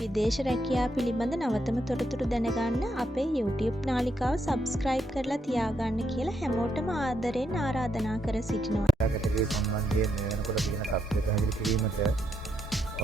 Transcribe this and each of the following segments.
විදේශ රැකියාව පිළිබඳ නවතම තොරතුරු දැනගන්න අපේ YouTube නාලිකාව subscribe කරලා තියාගන්න කියලා හැමෝටම ආදරෙන් ආරාධනා කර සිටිනවා. කැටගරි සම්බන්ධයෙන් වෙනකොට තියෙන තත්ත්වය පැහැදිලි කිරීමට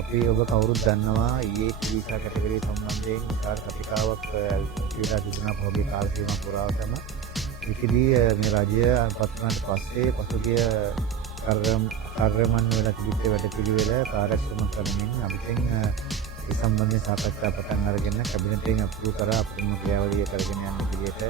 අපි ඔබ කවුරුත් දන්නවා ඊයේ වීසා කැටගරි සම්බන්ධයෙන් විශාල කතිකාවක් කියලා තිබුණා පොඩි කාල සීමාවක් පුරාවටම. ඒකදී මේ රාජ්‍ය පත් වුණාට පස්සේ පසුගිය කාර්යමන් වෙලා තිබිච්ච වැඩපිළිවෙල කාර්යක්ෂම කරමින් අපිට ඒ සම්බන්ධයෙන් සාකච්ඡා පටන් අරගෙන කැබිනටෙන් අප්‍රූව් කරා අපිට ක්‍රියාවලිය කරගෙන යන්න විදිහට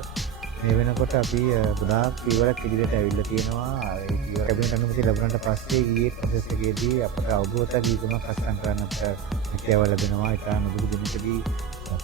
මේ වෙනකොට අපි ගොඩාක් පියවරක් ඉදිරියට ඇවිල්ලා තියෙනවා. ඒ පියවර කැබිනට් අනුමැතිය ලැබුණාට පස්සේ ඊයේ ප්‍රොසෙස් එකේදී අපට අවබෝධ වීමක් අත්සන් කරන්නට හැකියාව ලැබෙනවා. ඒක නුදුරු දිනකදී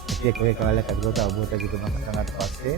ප්‍රත්‍යක්ෂ වේ කාලයක් ඇතුළත අවබෝධ වීමක් අත්සන් කරාට පස්සේ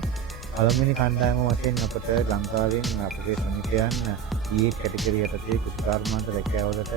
පළමුවෙනි කණ්ඩායම වශයෙන් අපට ලංකාවෙන් අපේ ශ්‍රමිකයන් ඊයේ කැටගරි යටතේ කෘෂිකාර්මාන්ත රැකියාවලට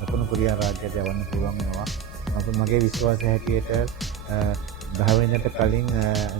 දකුණු කොරියා රාජ්‍යයට යවන්න පුළුවන් වෙනවා. මගේ විශ්වාසය හැටියට 10 වෙනිදාට කලින්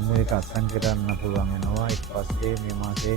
මේක අත්සන් කරන්න පුළුවන් වෙනවා. ඊට පස්සේ මේ මාසේ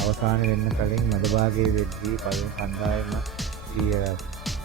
අවසාන වෙන්න කලින් මැද භාගයේ වෙද්දී පළවෙනි කණ්ඩායම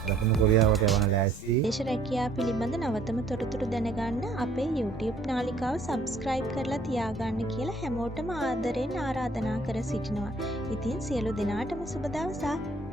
දකුණු කොරියාවට යවන ලෑස්ති. විදේශ රැකියාව පිළිබඳ නවතම තොරතුරු දැනගන්න අපේ YouTube නාලිකාව subscribe කරලා තියාගන්න කියලා හැමෝටම ආදරෙන් ආරාධනා කර සිටිනවා. ඉතින් සියලු දෙනාටම සුබ දවසක්.